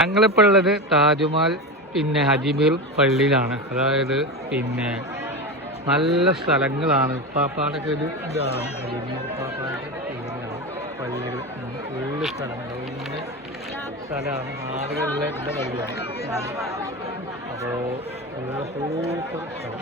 ഞങ്ങളിപ്പോൾ ഉള്ളത് താജ്മഹൽ പിന്നെ അജ്മീർ പള്ളിയിലാണ്. അതായത് പിന്നെ നല്ല സ്ഥലങ്ങളാണ്. ഉപ്പാപ്പാടൊക്കെ ഒരു ഇതാണ് അജ്മീർ ഉപ്പാപ്പാടൊക്കെ ഏരിയയാണ്. പള്ളികൾ ഫുള്ള് സ്ഥലങ്ങൾ വലിയ സ്ഥലമാണ്. ആളുകളിലെ എൻ്റെ പള്ളിയാണ്. അപ്പോൾ നല്ല സൂപ്പർ സ്ഥലം.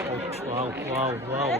വാവ് വാവ് വാവ്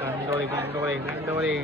കണ്ടോളി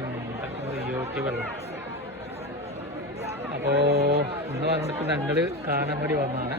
യൂട്യൂബല്ല. അപ്പോൾ ഇന്ന് പറഞ്ഞിട്ട് ഞങ്ങൾ കാണാൻ വേണ്ടി വന്നതാണ്.